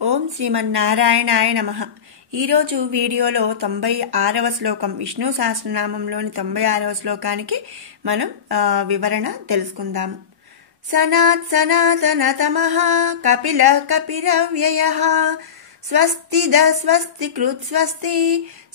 ఓం శ్రీమన్నారాయణాయ నమః. ఈరోజు వీడియోలో 96వ శ్లోకం విష్ణు సహస్రనామంలోని 96వ శ్లోకానికి మనం వివరణ తెలుసుకుందాము. సనాత్ సనాతనతమః కపిల కపిరవ్యయః స్వస్తిద స్వస్తి కృత్ స్వస్తి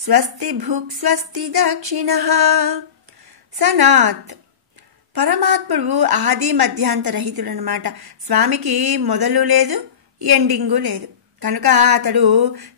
స్వస్తి భుక్ స్వస్తి దక్షిణః. సనాత్ పరమాత్ముడు ఆది మధ్యాంతరహితుడు అన్నమాట. స్వామికి మొదలు లేదు, ఎండింగు లేదు. కనుక అతడు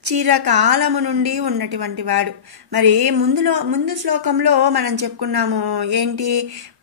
చిరకాలము నుండి ఉన్నటువంటి వాడు. మరి ముందు శ్లోకంలో మనం చెప్పుకున్నాము ఏంటి,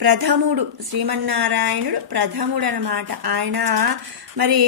ప్రథముడు శ్రీమన్నారాయణుడు ప్రథముడు అన్నమాట. ఆయన మరి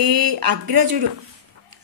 అగ్రజుడు,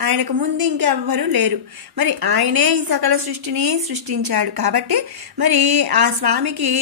ఆయనకు ముందు ఇంకెవ్వరూ లేరు. మరి ఆయనే ఈ సకల సృష్టిని సృష్టించాడు. కాబట్టి మరి ఆ స్వామికి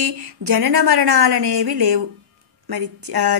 జనన మరణాలనేవి లేవు. మరి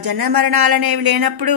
జనన మరణాలనేవి లేనప్పుడు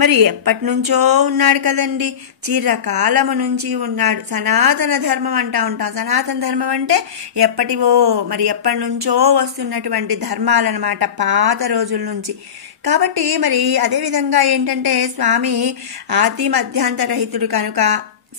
మరి ఎప్పటి నుంచో ఉన్నాడు కదండి, చిరకాలము నుంచి ఉన్నాడు. సనాతన ధర్మం అంటా ఉంటాం. సనాతన ధర్మం అంటే ఎప్పటివో మరి ఎప్పటి నుంచో వస్తున్నటువంటి ధర్మాలన్నమాట, పాత రోజుల నుంచి. కాబట్టి మరి అదేవిధంగా ఏంటంటే స్వామి ఆది మధ్యాంతరహితుడు కనుక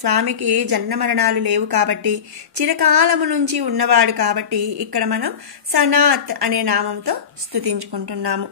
స్వామికి జన్మ మరణాలు లేవు. కాబట్టి చిరకాలము నుంచి ఉన్నవాడు. కాబట్టి ఇక్కడ మనం సనాత్ అనే నామంతో స్తుతించుకుంటున్నాము.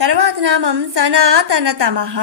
తర్వాత నామం సనాతనతమః.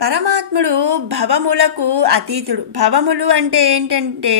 పరమాత్ముడు భవములకు అతీతుడు. భవములు అంటే ఏంటంటే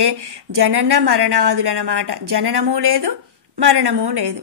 జనన మరణాదులన్నమాట. జననము లేదు, మరణము లేదు.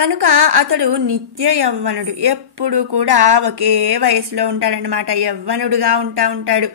కనుక అతడు నిత్య యవ్వనుడు. ఎప్పుడు కూడా ఒకే వయసులో ఉంటాడనమాట. యవ్వనుడుగా ఉంటాడు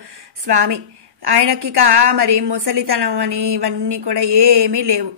స్వామి. ఆయనకి మరి ముసలితనం అని ఇవన్నీ కూడా ఏమీ లేవు.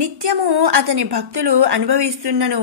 నిత్యము అతని భక్తులు అనుభవిస్తున్నను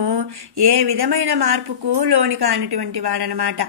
ఏ విధమైన మార్పుకు లోని కానిటువంటి వాడనమాట.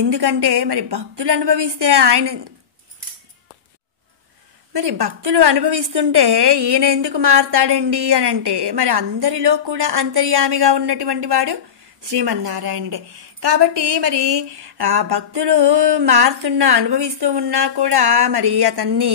ఎందుకంటే మరి భక్తులు అనుభవిస్తే మరి భక్తులు అనుభవిస్తుంటే ఈయన ఎందుకు మారతాడండి అని అంటే, మరి అందరిలో కూడా అంతర్యామిగా ఉన్నటువంటి వాడు శ్రీమన్నారాయణుడే. కాబట్టి మరి ఆ భక్తులు అనుభవిస్తూ ఉన్నా కూడా మరి అతన్ని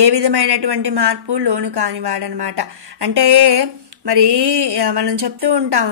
ఏ విధమైనటువంటి మార్పు లోను కానివాడనమాట. అంటే మరి మనం చెప్తూ ఉంటాం,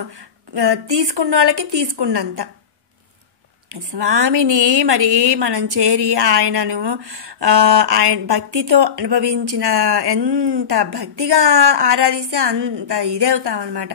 తీసుకున్న వాళ్ళకి తీసుకున్నంత. స్వామిని మరి మనం చేరి ఆయన భక్తితో అనుభవించిన, ఎంత భక్తిగా ఆరాధిస్తే అంత ఇదే అవుతాం అనమాట.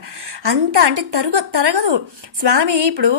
అంత అంటే తరగదు. స్వామి ఇప్పుడు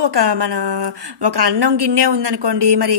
ఒక అన్నం గిన్నె ఉందనుకోండి, మరి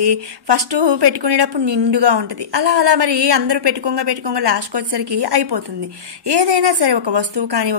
ఫస్ట్ పెట్టుకునేటప్పుడు నిండుగా ఉంటుంది. అలా మరి అందరూ పెట్టుకోగా లాస్ట్కి వచ్చేసరికి అయిపోతుంది. ఏదైనా సరే, ఒక వస్తువు కానీ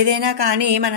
ఏదైనా కానీ మన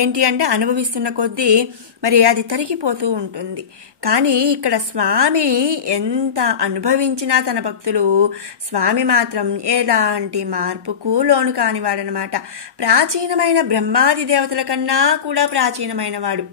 ఏంటి అంటే అనుభవిస్తున్న కొద్దీ మరి అది తరిగిపోతూ ఉంటుంది. కానీ ఇక్కడ స్వామి ఎంత అనుభవించినా తన భక్తులు, స్వామి మాత్రం ఎలాంటి మార్పుకు లోను కానివాడనమాట. ప్రాచీనమైన బ్రహ్మాది దేవతల కన్నా కూడా ప్రాచీనమైన వాడు.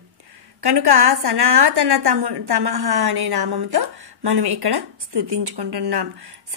కనుక సనాతనతమః అనే నామంతో మనం ఇక్కడ స్తుతించుకుంటున్నాం.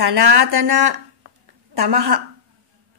సనాతన తమః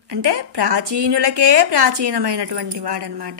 అంటే ప్రాచీనులకే ప్రాచీనమైనటువంటి వాడనమాట.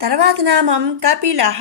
తర్వాత నామం కపిలః.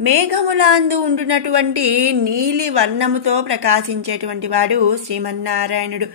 మేఘములందు ఉండునటువంటి నీలి వర్ణముతో ప్రకాశించేటువంటి వాడు శ్రీమన్నారాయణుడు.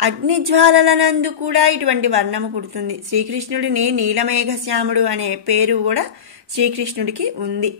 అగ్నిజ్వాలలనందు కూడా ఇటువంటి వర్ణము పుడుతుంది. శ్రీకృష్ణుడిని నీలమేఘశ్యాముడు అనే పేరు కూడా శ్రీకృష్ణుడికి ఉంది.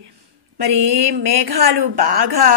మరి మేఘాలు బాగా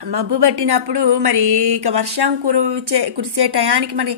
మబ్బు పట్టినప్పుడు మరి ఇక వర్షం కురిసే టయానికి మరి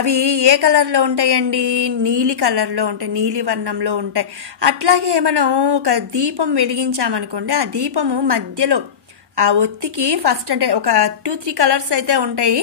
అవి ఏ కలర్లో ఉంటాయండి, నీలి కలర్లో ఉంటాయి, నీలి వర్ణంలో ఉంటాయి. అట్లాగే మనం ఒక దీపం వెలిగించామనుకోండి, ఆ దీపము మధ్యలో ఆ ఒత్తికి ఫస్ట్ అంటే ఒక 2-3 కలర్స్ అయితే ఉంటాయి.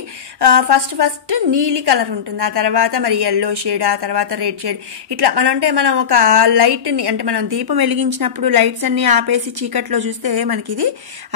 ఫస్ట్ నీలి కలర్ ఉంటుంది, ఆ తర్వాత మరి ఎల్లో షేడ్, ఆ తర్వాత రెడ్ షేడ్. ఇట్లా మనం ఒక లైట్ని అంటే మనం దీపం వెలిగించినప్పుడు లైట్స్ అన్ని ఆపేసి చీకట్లో చూస్తే మనకి ఇది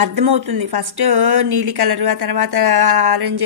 అర్థమవుతుంది. ఫస్ట్ నీలి కలర్, ఆ తర్వాత ఆరెంజ్,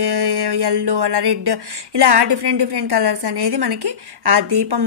ఎల్లో, అలా రెడ్, ఇలా డిఫరెంట్ కలర్స్ అనేది మనకి ఆ దీపం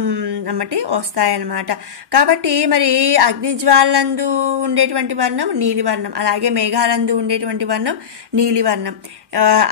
అమ్మటి వస్తాయన్నమాట. కాబట్టి మరి అగ్నిజ్వాలందు ఉండేటువంటి వర్ణం నీలివర్ణం, అలాగే మేఘాల ఉండేటువంటి వర్ణం నీలివర్ణం.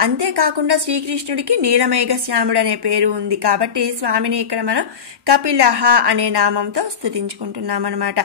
అంతేకాకుండా శ్రీకృష్ణుడికి నీలమేఘశ్యాముడు అనే పేరు ఉంది. కాబట్టి స్వామిని ఇక్కడ మనం కపిలః అనే నామంతో స్తుతించుకుంటున్నాం అన్నమాట.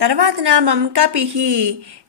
తర్వాత నామం కపిహి.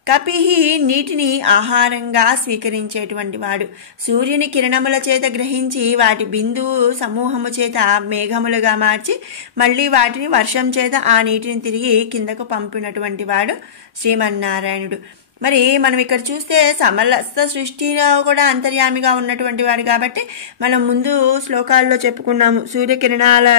కపిహి నీటిని ఆహారంగా స్వీకరించేటువంటి వాడు. సూర్యుని కిరణముల చేత గ్రహించి వాటి బిందువు సమూహము చేత మేఘములుగా మార్చి మళ్ళీ వాటిని వర్షం చేత ఆ నీటిని తిరిగి కిందకు పంపినటువంటి వాడు శ్రీమన్నారాయణుడు. మరి మనం ఇక్కడ చూస్తే సమస్త సృష్టిలో కూడా అంతర్యామిగా ఉన్నటువంటి వాడు కాబట్టి మనం ముందు శ్లోకాల్లో చెప్పుకున్నాము, సూర్యకిరణాల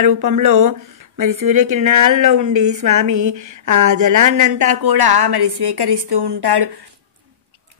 రూపంలో మరి సూర్యకిరణాల్లో ఉండి స్వామి ఆ జలాన్నంతా కూడా మరి స్వీకరిస్తూ ఉంటాడు.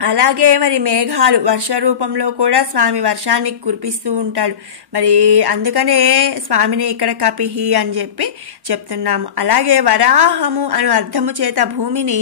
అలాగే మరి మేఘాలు వర్ష రూపంలో కూడా స్వామి వర్షాన్ని కురిపిస్తూ ఉంటాడు. మరి అందుకనే స్వామిని ఇక్కడ కపిహి అని చెప్పి చెప్తున్నాము. అలాగే వరాహము అను అర్థము చేత భూమిని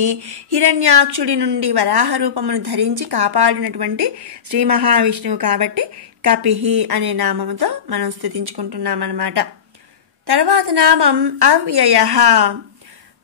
హిరణ్యాక్షుడి నుండి వరాహ రూపమును ధరించి కాపాడినటువంటి శ్రీ మహావిష్ణువు కాబట్టి కపిహి అనే నామముతో మనం స్తుతించుకుంటున్నాం అన్నమాట. తర్వాత నామం అవ్యయ.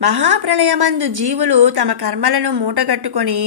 మహాప్రళయమందు జీవులు తమ కర్మలను మూటగట్టుకొని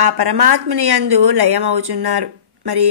ఆ పరమాత్ముని యందు లయమవుతున్నారు. మరి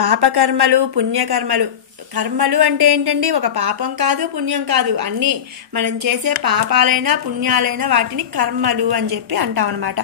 పాపకర్మలు పుణ్యకర్మలు, కర్మలు అంటే ఏంటండి, ఒక పాపం కాదు పుణ్యం కాదు, అన్నీ మనం చేసే పాపాలైనా పుణ్యాలైనా వాటిని కర్మలు అని చెప్పి అంటాం అనమాట.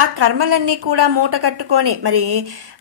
ఆ కర్మలన్నీ కూడా మూట కట్టుకొని మరి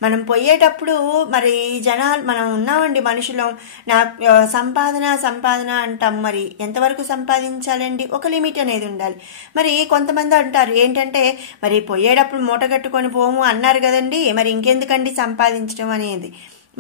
మనం పోయేటప్పుడు మరి జనాలు మనం ఉన్నామండి మనుషులం, నా సంపాదన అంటాం. మరి ఎంతవరకు సంపాదించాలండి, ఒక లిమిట్ అనేది ఉండాలి. మరి కొంతమంది అంటారు ఏంటంటే మరి పోయేటప్పుడు మూట కట్టుకొని పోము అన్నారు కదండి, మరి ఇంకెందుకండి సంపాదించడం అనేది.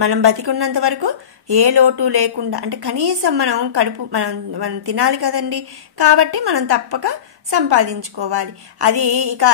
మనం బతికున్నంత వరకు ఏ లోటు లేకుండా, అంటే కనీసం మనం కడుపు మనం తినాలి కదండి, కాబట్టి మనం తప్పక సంపాదించుకోవాలి. అది ఇక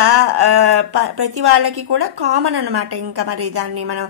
ప్రతి వాళ్ళకి కూడా కామన్ అనమాట. ఇంకా మరి దాన్ని మనం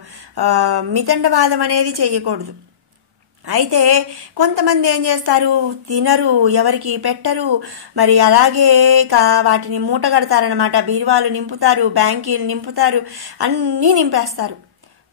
మితండవాదం అనేది చేయకూడదు. అయితే కొంతమంది ఏం చేస్తారు, తినరు, ఎవరికి పెట్టరు, మరి అలాగే ఇక వాటిని మూట కడతారనమాట. బీరువాలు నింపుతారు, బ్యాంకీలు నింపుతారు, అన్నీ నింపేస్తారు.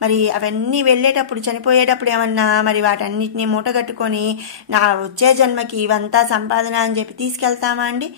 మరి అవన్నీ వెళ్ళేటప్పుడు చనిపోయేటప్పుడు ఏమన్నా మరి వాటన్నిటిని మూటగట్టుకొని నా వచ్చే జన్మకి ఇవంతా సంపాదన అని చెప్పి తీసుకెళ్తామా అండి?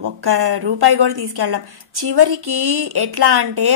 ఒక్క రూపాయి కూడా తీసుకెళ్ళాం. చివరికి ఎట్లా అంటే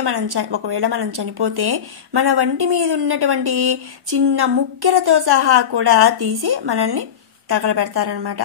ఒకవేళ మనం చనిపోతే మన వంటి మీద ఉన్నటువంటి చిన్న ముక్కెలతో సహా కూడా తీసి మనల్ని తగలబెడతారనమాట.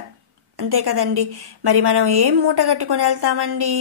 అంతే కదండి. మరి మనం ఏం మూట కట్టుకొని వెళ్తామండి?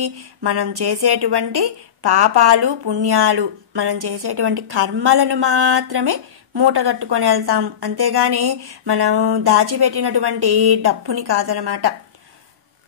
మనం చేసేటువంటి పాపాలు పుణ్యాలు, మనం చేసేటువంటి కర్మలను మాత్రమే మూట కట్టుకొని వెళ్తాం, అంతేగాని మనం దాచిపెట్టినటువంటి డబ్బుని కాదనమాట.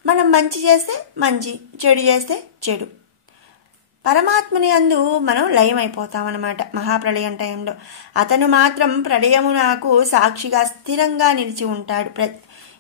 మనం మంచి చేస్తే మంచి, చెడు చేస్తే చెడు. పరమాత్మని యందు మనం లయమైపోతామన్నమాట మహాప్రళయం టైంలో. అతను మాత్రం ప్రళయము నాకు సాక్షిగా స్థిరంగా నిలిచి ఉంటాడు.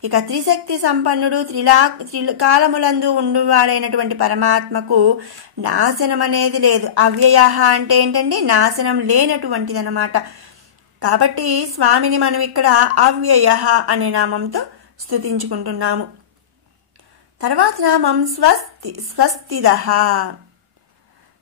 ఇక త్రిశక్తి సంపన్నుడు, త్రికాలములందు ఉండువాడైనటువంటి పరమాత్మకు నాశనం అనేది లేదు. అవ్యయ అంటే ఏంటండి, నాశనం లేనటువంటిది అనమాట. కాబట్టి స్వామిని మనం ఇక్కడ అవ్యయ అనే నామంతో స్తుతించుకుంటున్నాము. తర్వాత నామం స్వస్తిద.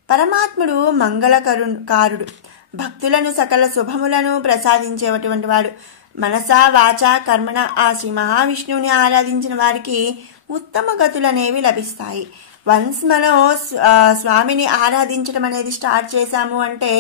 పరమాత్ముడు మంగళకారుడు, భక్తులను సకల శుభములను ప్రసాదించేటువంటి వాడు. మనసా వాచా కర్మణ ఆ శ్రీ మహావిష్ణువుని ఆరాధించిన వారికి ఉత్తమ గతులనేవి లభిస్తాయి. వన్స్ మనం స్వామిని ఆరాధించడం అనేది స్టార్ట్ చేశాము అంటే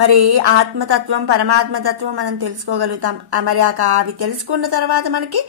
మరి ఆత్మతత్వం పరమాత్మతత్వం మనం తెలుసుకోగలుగుతాం. మరి అవి తెలుసుకున్న తర్వాత మనకి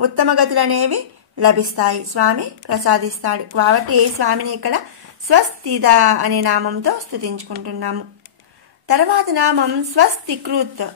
ఉత్తమ గతులు అనేవి లభిస్తాయి, స్వామి ప్రసాదిస్తాడు. కాబట్టి స్వామిని ఇక్కడ స్వస్తిద అనే నామంతో స్తుతించుకుంటున్నాము. తర్వాత నామం స్వస్తికృత్.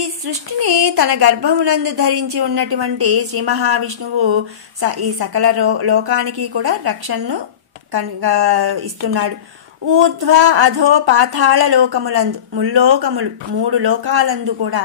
ఈ సృష్టిని తన గర్భమునందు ధరించి ఉన్నటువంటి శ్రీ మహావిష్ణువు ఈ సకల లోకానికి కూడా రక్షణను ఇస్తున్నాడు. ఊర్ధ్వ అధో పాతాళ లోకములందు, ముల్లోకములు 3 లోకాలందు కూడా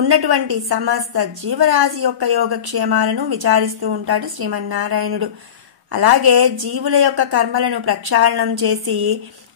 ఉన్నటువంటి సమస్త జీవరాశి యొక్క యోగక్షేమాలను విచారిస్తూ ఉంటాడు శ్రీమన్నారాయణుడు. అలాగే జీవుల యొక్క కర్మలను ప్రక్షాళనం చేసి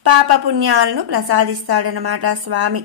పాపపుణ్యాలను ప్రసాదిస్తాడనమాట స్వామి.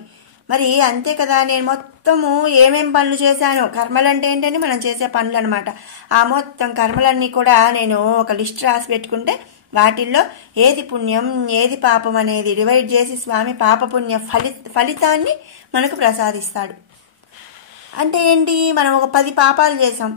మరి అంతే కదా, నేను మొత్తము ఏమేం పనులు చేశాను, కర్మలు అంటే ఏంటని మనం చేసే పనులు అనమాట. ఆ మొత్తం కర్మలన్నీ కూడా నేను ఒక లిస్ట్ రాసి పెట్టుకుంటే వాటిల్లో ఏది పుణ్యం ఏది పాపం అనేది డివైడ్ చేసి స్వామి పాపపుణ్య ఫలితాన్ని మనకు ప్రసాదిస్తాడు. అంటే ఏంటి, మనం ఒక 10 పాపాలు చేసాం,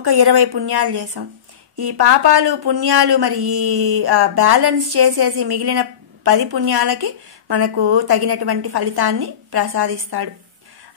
ఒక 20 పుణ్యాలు చేసాం. ఈ పాపాలు పుణ్యాలు మరి బ్యాలెన్స్ చేసేసి మిగిలిన 10 పుణ్యాలకి మనకు తగినటువంటి ఫలితాన్ని ప్రసాదిస్తాడు.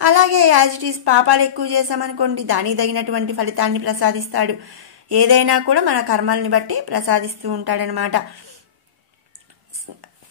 అలాగే యాజ్ ఇట్ ఈస్ పాపాలు ఎక్కువ చేసామనుకోండి, దానికి తగినటువంటి ఫలితాన్ని ప్రసాదిస్తాడు. ఏదైనా కూడా మన కర్మల్ని బట్టి ప్రసాదిస్తూ ఉంటాడనమాట.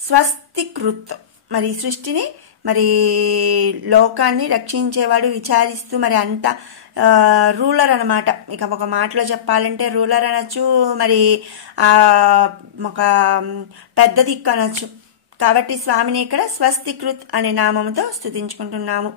స్వస్తికృత్, మరి సృష్టిని మరి లోకాన్ని రక్షించేవాడు, విచారిస్తూ మరి అంత రూలర్ అనమాట. ఇక ఒక మాటలో చెప్పాలంటే రూలర్ అనొచ్చు, మరి ఒక పెద్ద దిక్కు అనొచ్చు. కాబట్టి స్వామిని ఇక్కడ స్వస్తికృత్ అనే నామంతో స్తుతించుకుంటున్నాము.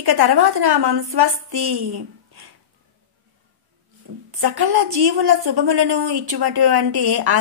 ఇక తర్వాత నామం స్వస్తి. సకల జీవుల శుభములను ఇచ్చువటువంటి ఆ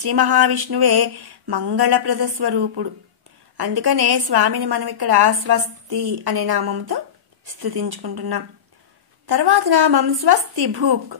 శ్రీ మహావిష్ణువే మంగళప్రద స్వరూపుడు. అందుకనే స్వామిని మనం ఇక్కడ స్వస్తి అనే నామంతో స్తుతించుకుంటున్నాం. తర్వాత నామం స్వస్తి భూక్.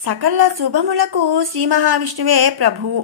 సకల శుభములకు శ్రీ మహావిష్ణువే ప్రభువు.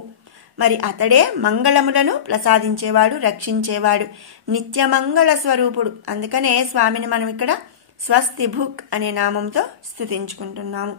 మరి అతడే మంగళములను ప్రసాదించేవాడు, రక్షించేవాడు, నిత్య మంగళ స్వరూపుడు. అందుకనే స్వామిని మనం ఇక్కడ స్వస్తి భుక్ అనే నామంతో స్తుతించుకుంటున్నాము.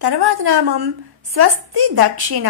తర్వాత నామం స్వస్తి దక్షిణ.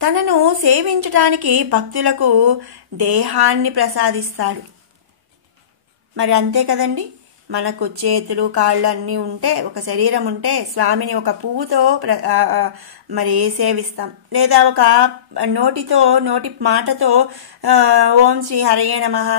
తనను సేవించటానికి భక్తులకు దేహాన్ని ప్రసాదిస్తాడు. మరి అంతే కదండి, మనకు చేతులు కాళ్ళు అన్నీ ఉంటే, ఒక శరీరం ఉంటే స్వామిని ఒక పువ్వుతో మరి సేవిస్తాం, లేదా ఒక నోటి మాటతో ఓం శ్రీ హరయే నమః,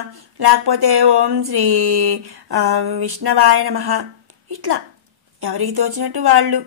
లేకపోతే ఓం శ్రీ విష్ణవాయ నమః, ఇట్లా ఎవరికి తోచినట్టు వాళ్ళు,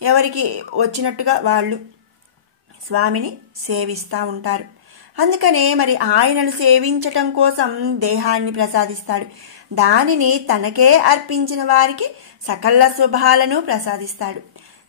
ఎవరికి వచ్చినట్టుగా వాళ్ళు స్వామిని సేవిస్తూ ఉంటారు. అందుకనే మరి ఆయనను సేవించటం కోసం దేహాన్ని ప్రసాదిస్తాడు. దానిని తనకే అర్పించిన వారికి సకల శుభాలను ప్రసాదిస్తాడు.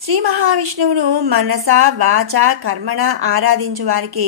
శ్రీ మహావిష్ణువును మనస వాచ కర్మణ ఆరాధించు వారికి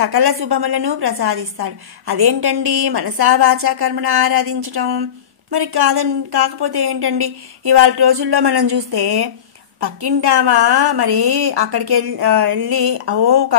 సకల శుభములను ప్రసాదిస్తాడు. అదేంటండి మనసా వాచ కర్మణ ఆరాధించటం? మరి కాకపోతే ఏంటండి, ఇవాళ రోజుల్లో మనం చూస్తే పక్కింటామా మరి అక్కడికి వెళ్ళి ఒక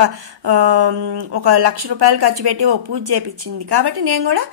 1,00,000 రూపాయలు ఖర్చు పెట్టి ఓ పూజ చేపించింది కాబట్టి నేను కూడా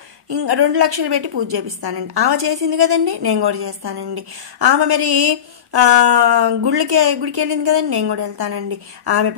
2 లక్షలు పెట్టి పూజ చేపిస్తానండి. ఆమె చేసింది కదండి, నేను కూడా చేస్తానండి. ఆమె మరి గుడికి వెళ్ళింది కదండి, నేను కూడా వెళ్తానండి. ఆమె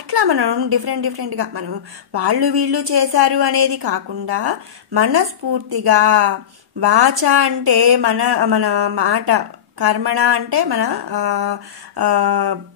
అట్లా మనం డిఫరెంట్గా మనం వాళ్ళు వీళ్ళు చేశారు అనేది కాకుండా మనస్ఫూర్తిగా, వాచ అంటే మన మాట, కర్మణ అంటే మన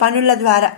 పనుల ద్వారా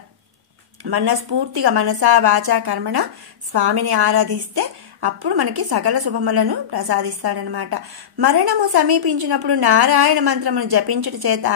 మనస్ఫూర్తిగా మనసా వాచ కర్మణ స్వామిని ఆరాధిస్తే అప్పుడు మనకి సకల శుభములను ప్రసాదిస్తాడనమాట. మరణము సమీపించినప్పుడు నారాయణ మంత్రమును జపించుట చేత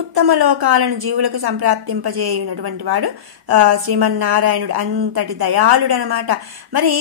ఉత్తమ లోకాలను జీవులకు సంప్రాప్తింపజేయునటువంటి వాడు శ్రీమన్నారాయణుడు. అంతటి దయాళుడు అనమాట. మరి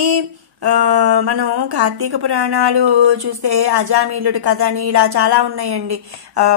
మనం కార్తీక పురాణాలు చూస్తే అజామీలుడు కథ అని ఇలా చాలా ఉన్నాయండి.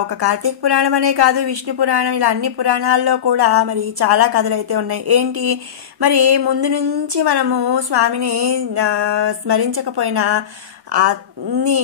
ఒక కార్తీక పురాణం అనే కాదు, విష్ణు పురాణం, ఇలా అన్ని పురాణాల్లో కూడా మరి చాలా కథలు అయితే ఉన్నాయి. ఏంటి మరి ముందు నుంచి మనము స్వామిని స్మరించకపోయినా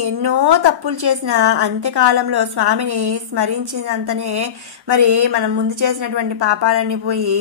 ఎన్నో తప్పులు చేసిన అంత్యకాలంలో స్వామిని స్మరించినంతనే మరి మనం ముందు చేసినటువంటి పాపాలన్నీ పోయి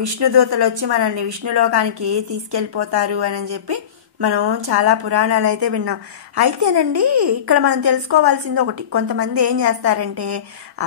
విష్ణుదూతలు వచ్చి మనల్ని విష్ణులోకానికి తీసుకెళ్ళిపోతారు అని చెప్పి మనం చాలా పురాణాలు అయితే విన్నాం. అయితేనండి ఇక్కడ మనం తెలుసుకోవాల్సింది ఒకటి, కొంతమంది ఏం చేస్తారంటే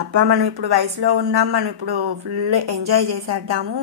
అబ్బా మనం ఇప్పుడు వయసులో ఉన్నాం, మనం ఇప్పుడు ఫుల్ ఎంజాయ్ చేసేద్దాము,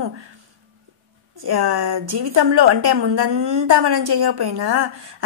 జీవితంలో అంటే ముందంతా మనం చేయకపోయినా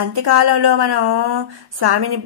అంత్యకాలంలో మనం స్వామిని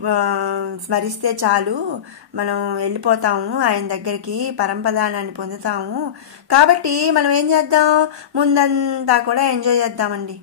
స్మరిస్తే చాలు, మనం వెళ్ళిపోతాము ఆయన దగ్గరికి, పరంపదానాన్ని పొందుతాము, కాబట్టి మనం ఏం చేద్దాం, ముందంతా కూడా ఎంజాయ్ చేద్దామండి.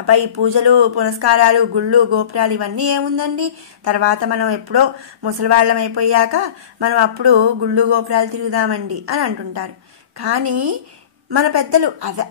అబ్బా ఈ పూజలు పునస్కారాలు గుళ్ళు గోపురాలు ఇవన్నీ ఏముందండి, తర్వాత మనం ఎప్పుడో ముసలివాళ్ళం అయిపోయాక మనం అప్పుడు గుళ్ళు గోపురాలు తిరుగుదామండి అని అంటుంటారు. కానీ మన పెద్దలు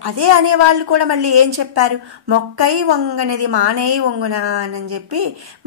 అదే అనేవాళ్ళు కూడా మళ్ళీ ఏం చెప్పారు, మొక్కై వంగనేది మానై వంగున అని చెప్పి,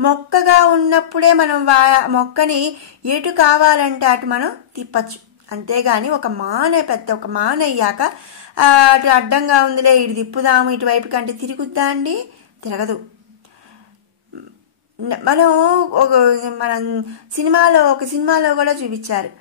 మొక్కగా ఉన్నప్పుడే మనం మొక్కని ఎటు కావాలంటే అటు మనం తిప్పచ్చు, అంతేగాని ఒక మాన అయ్యాక అటు అడ్డంగా ఉందిలే ఇటు తిప్పుదాము ఇటువైపు కంటే తిరుగుద్దా అండి, తిరగదు. మనం ఒక సినిమాలో కూడా చూపించారు,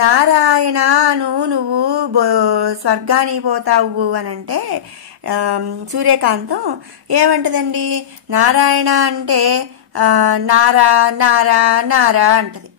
నారాయణను నువ్వు స్వర్గానికి పోతావు అని అంటే సూర్యకాంతం ఏమంటదండి, నారాయణ అంటే నారా నారా నారా అంటది.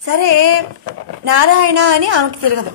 సరే నారాయణ అని ఆమెకి తిరగదు,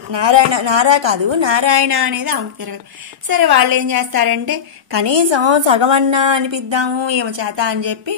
నారా కాదు నారాయణ అనేది ఆమెకి తిరగదు. సరే వాళ్ళు ఏం చేస్తారంటే కనీసం సగమన్నా అనిపిద్దాము ఏమో చేత అని చెప్పి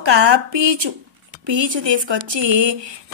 ఒక పీచు తీసుకొచ్చి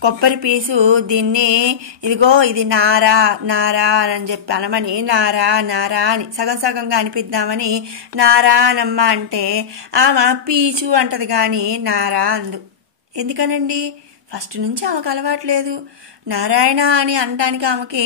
కొబ్బరి పీసు దీన్ని ఇదిగో ఇది నారా నారా అని చెప్పి అనమని నారా నారా అని సగం సగంగా అనిపిద్దామని నారా అనమ్మ అంటే ఆమె పీచు అంటది కానీ నారా అందు. ఎందుకనండి? ఫస్ట్ నుంచి ఆమెకు అలవాటు లేదు. నారాయణ అని అనటానికి ఆమెకి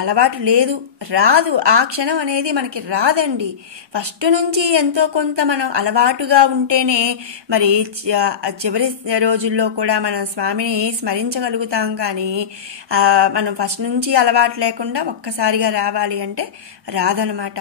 అలవాటు లేదు, రాదు. ఆ క్షణం అనేది మనకి రాదండి. ఫస్ట్ నుంచి ఎంతో కొంత మనం అలవాటుగా ఉంటేనే మరి చివరి రోజుల్లో కూడా మనం స్వామిని స్మరించగలుగుతాం. కానీ మనం ఫస్ట్ నుంచి అలవాటు లేకుండా ఒక్కసారిగా రావాలి అంటే రాదనమాట.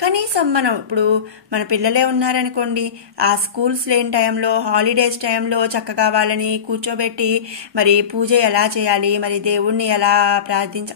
కనీసం మనం ఇప్పుడు మన పిల్లలే ఉన్నారనుకోండి, ఆ స్కూల్స్ లేని టైంలో, హాలిడేస్ టైంలో చక్కగా వాళ్ళని కూర్చోబెట్టి మరి పూజ ఎలా చేయాలి, మరి దేవుణ్ణి ఎలా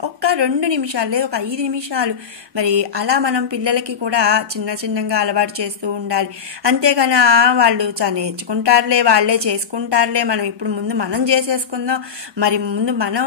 ఒక్క 2 నిమిషాలు లేదు, ఒక 5 నిమిషాలు మరి అలా మనం పిల్లలకి కూడా చిన్నగా అలవాటు చేస్తూ ఉండాలి. అంతేగాని వాళ్ళు నేర్చుకుంటారులే, వాళ్ళే చేసుకుంటారులే, మనం ఇప్పుడు ముందు మనం చేసేసుకుందాం, మరి ముందు మనం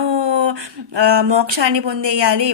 మోక్షాన్ని పొందేయాలి,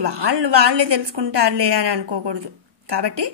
వాళ్ళే తెలుసుకుంటారులే అని అనుకోకూడదు. కాబట్టి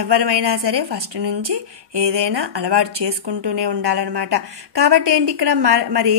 ఎవరైనా సరే ఫస్ట్ నుంచి ఏదైనా అలవాటు చేసుకుంటూనే ఉండాలన్నమాట. కాబట్టి ఏంటి ఇక్కడ మరి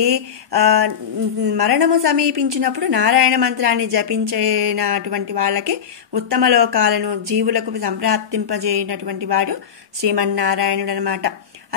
మరణము సమీపించినప్పుడు నారాయణ మంత్రాన్ని జపించినటువంటి వాళ్ళకి ఉత్తమ లోకాలను జీవులకు సంప్రాప్తింపజేయనటువంటి వాడు శ్రీమన్నారాయణుడు అనమాట.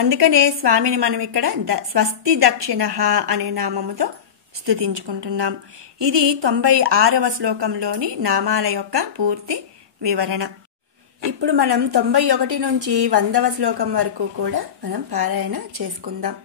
అందుకనే స్వామిని మనం ఇక్కడ స్వస్తి దక్షిణ అనే నామముతో స్తుతించుకుంటున్నాం. ఇది 96వ శ్లోకంలోని నామాల యొక్క పూర్తి వివరణ. ఇప్పుడు మనం 91 నుంచి 100వ శ్లోకం వరకు కూడా మనం పారాయణ చేసుకుందాం.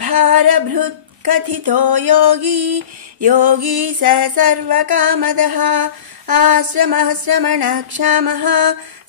భారభృత్ కథితో యోగి యోగి సర్వకామదః ఆశ్రమః శ్రమణ క్షామః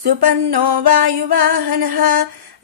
సుపన్నో వాయువాహనః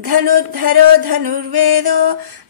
ధనుర్ధరో ధనుర్వేదో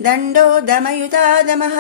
దండో దమయుతాదమః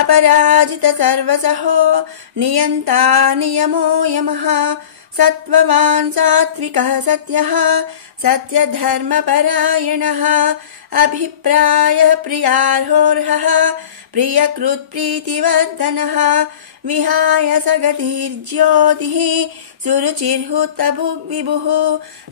అపరాజిత సర్వసహో నియంతా నియమో యమః సత్వవాన్ సాత్వికః సత్యః సత్యధర్మపరాయణః అభిప్రాయ ప్రియార్హోర్హః ప్రియకృత్ ప్రీతివర్ధనః విహాయ సగతిర్జ్యోతిః సురుచిర్హుతభుగ్విభుః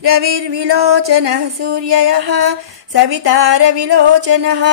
రవిర్విలోచనః సూర్యయః సవితారవిలోచనః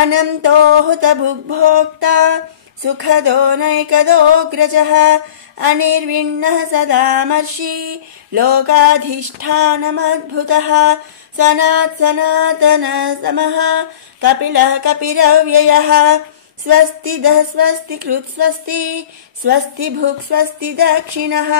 అనంతో హుతభుగ్భోక్తా సుఖదో నైకదోగ్రజః అనిర్విణ్ణః సదామర్షి లోకాధిష్ఠానమద్భుతః సనాతన సమః కపిలః కపిరవ్యయః స్వస్తిదః స్వస్తి కృత్ స్వస్తి స్వస్తి భుక్ స్వస్తి దక్షిణః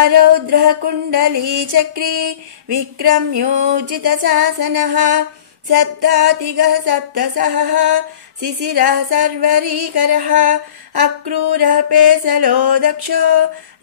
అరౌద్రః కుండలీ చక్రీ విక్రమ్యోజిత శాసనః సప్తాతిగః సప్తసహః శిశిరః సర్వరీకరః అక్రూరః పేసలో దక్షో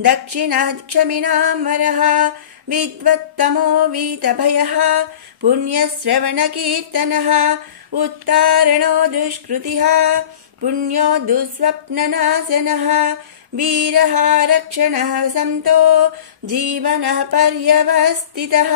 దక్షిణः క్షమినాంబరః విద్వత్తమో వీతభయః పుణ్యశ్రవణకీర్తనः ఉత్తారణో దుష్కృతిః పుణ్యో దుస్వప్ననాశనः వీరः రక్షణः సంతో జీవనः పర్యవస్థితः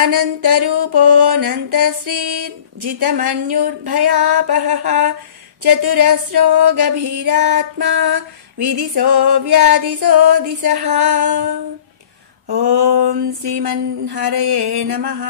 అనంతరూపోऽనంతశ్రీర్జితమన్యుర్భయాపహః చతురస్రో గభీరాత్మా విదిశో వ్యాధిశో దిశః. ఓం శ్రీమన్హరయే నమః.